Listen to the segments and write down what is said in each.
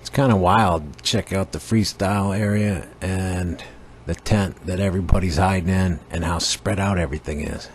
It's kind of wild. Check out the freestyle area and the tent that everybody's hiding in and how spread out everything is.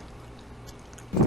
At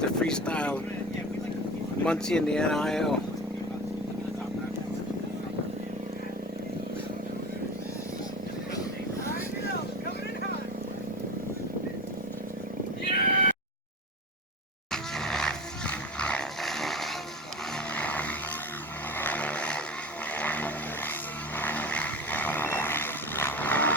the freestyle Muncie, Indiana IO.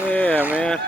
Yeah, man.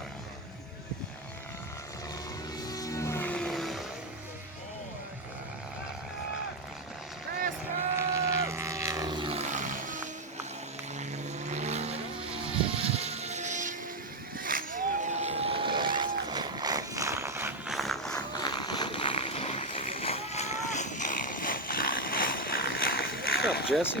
What's up, Jesse?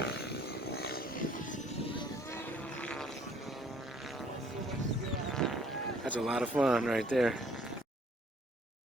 That's a lot of fun right there.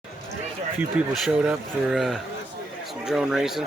A few people showed up for some drone racing.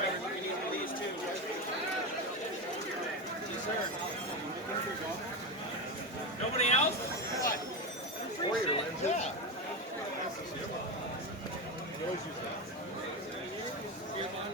Nobody else?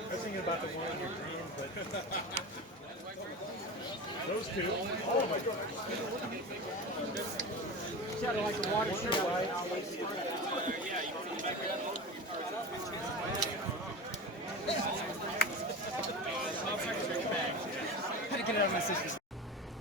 I was thinking about the one in your dream, but those two. Oh my god. Sounded like the water show.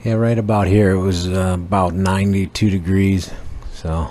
Yeah, right about here it was about 92 degrees, so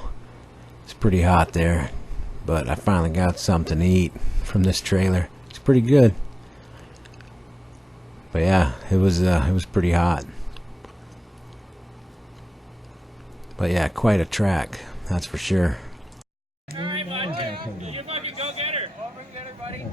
it's pretty hot there. But I finally got something to eat from this trailer. It's pretty good. But yeah, it was pretty hot. But yeah, quite a track, that's for sure. All right, bud. You fucking go get her. Over and get her, buddy.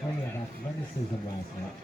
Plenty of athleticism last night.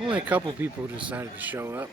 Only a couple people decided to show up.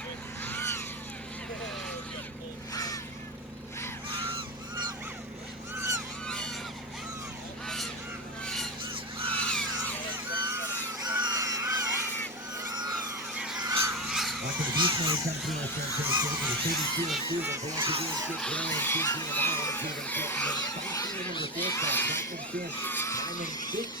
After the Houston Country Championship, the 32 and 2, the Bulls are doing good ground and good team and all of them. Spicy in the fourth spot, second and fifth, time and sixth,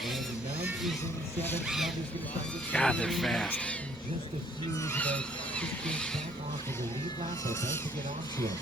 and none is in seventh. None is going to find it. God, they're fast. Just a few about 16 back off of the lead lap, but about to get onto it.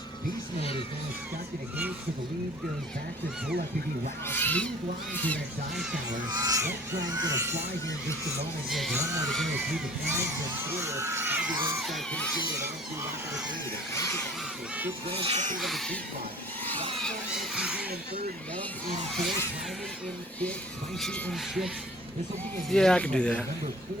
Beast Mode is now stuck in a gate to the lead, goes back to Bull FPV. Wow, smooth line to that dive tower. That train's going to fly here in just a moment. There's one more to go through the flags and clear. Maybe one side pretty soon and on through lap number 3. The tank is on to it. Good going up to number 2 spot. Lap 1 FPV in third, Love in fourth, Hyman in fifth, Spicy in sixth. This will be a Yeah, I can do that. number 4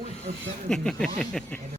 or better than on.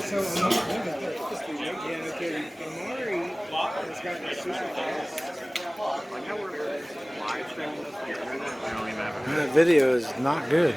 So Amari has gotten super fast. That video is not good.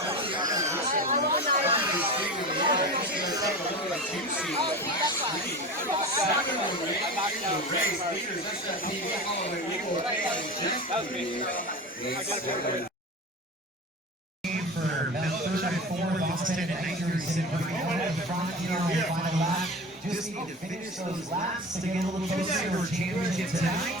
Just need to finish those laps to get a little closer to our championship tonight.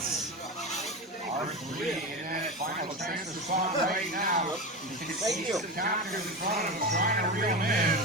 R3 in that final transfer spot right now. You can see some counters in front of him trying to reel him in.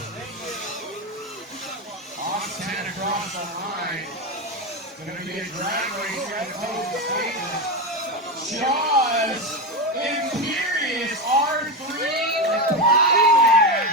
Off 10 across the line. It's going to be a drag race here at the closing stages. Jaws, Imperious, R3, Thailand.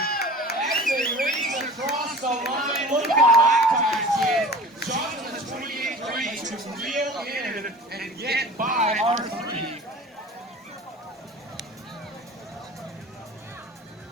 As they race across the line, look at that time, kid. Jaws in the 28th race to reel in and get by R3.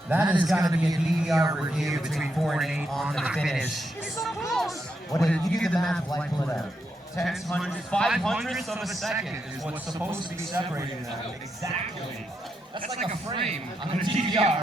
That has got to be a DDR review between 4 and 8 on the finish. It's so close. What did you do the math like? Pull it out. 500ths of a second is what's supposed to be separating them. Exactly. That's like a frame on the DVR.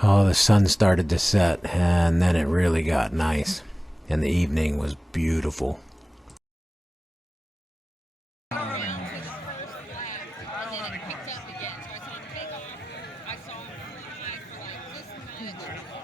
Oh, the sun started to set, and then it really got nice, and the evening was beautiful.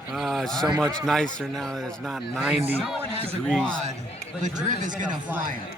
It's so much nicer now that it's not 90 degrees. The drip is going to fly it.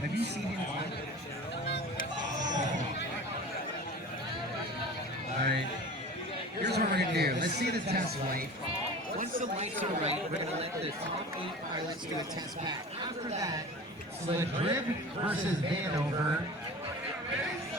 Have you seen him fly? Alright, here's what we're going to do. Let's see the test light. Once the lights are right, we're going to let the top 8 pilots do a test back. After that, Ledrib versus Vanover.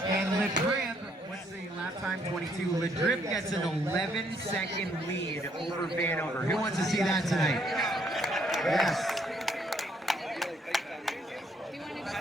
And Ledrib, what's the lap time? 22. Ledrib gets an 11-second lead over Vanover. Who wants to see that tonight? Yes.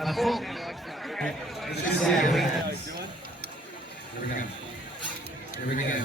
A full. Here we go. Here we go.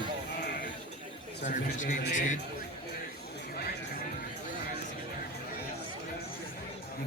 Sorry for the change.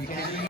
Okay.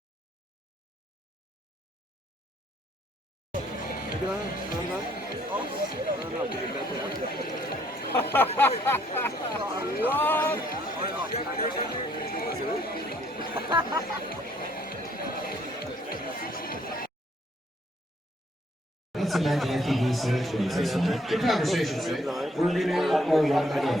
Let's imagine FPV CH. Good conversation, Sid. We're gonna or run again.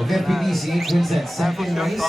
If FPV CH wins that second race, he is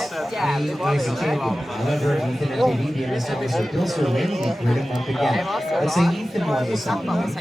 the champion. However, if Ethan FPV, BMS Mr. Pilster wins, we grid him up again. Let's say Ethan won the second round.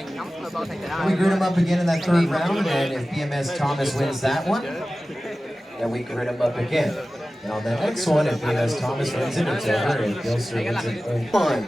We grid him up again in that third round, and if BMS Thomas wins that one, then we grid him up again. And on the next one, if BMS Thomas wins it, it's over, and Pilster wins it. Fun.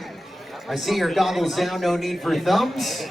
I see your goggles down, no need for thumbs.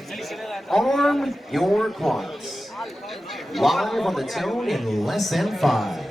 Arm your quads. Live on the tone in less than 5.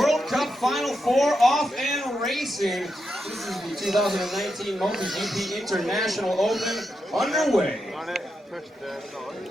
World Cup Final Four off and racing. This is the 2019 MultiGP International Open underway.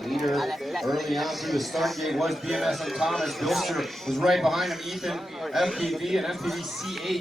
Leader early on through the start gate was BMS and Thomas. Bilster was right behind him. Ethan, FPV, and FPV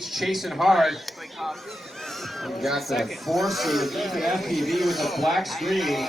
CH chasing hard. We've got the forcing of Ethan FPV with a black screen.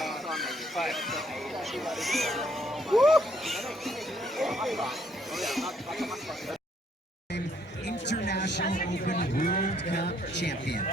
International Open World Cup champion.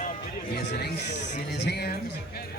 He has an ace in his hand.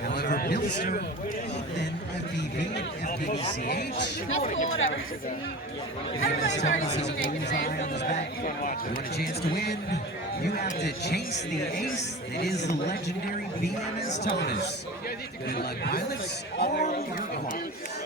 However, Bilster, then FPV and FPVCH. That's cool, whatever. Everybody's already teaching it today. You want a chance to win? You have to chase the ace that is the legendary BMS Thomas. Good luck, pilots. Arm your clocks.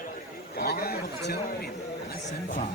Live on the tone in less than 5.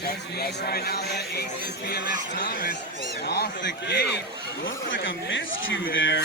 That's the ace right now. That ace is BMS Thomas. And off the gate, looked like a miscue there.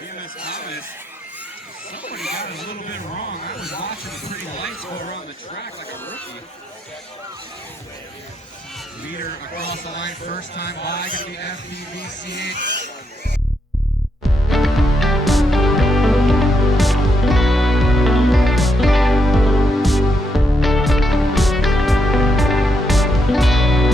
BMS Thomas. Somebody got it a little bit wrong. I was watching the pretty lights go around the track like a rookie. Leader across the line, first time by, going to be FPVCH.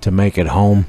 to make it home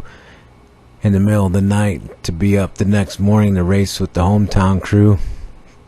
in the middle of the night, to be up the next morning to race with the hometown crew,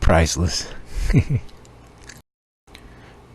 priceless.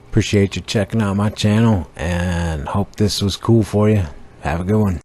Appreciate you checking out my channel, and hope this was cool for you. Have a good one.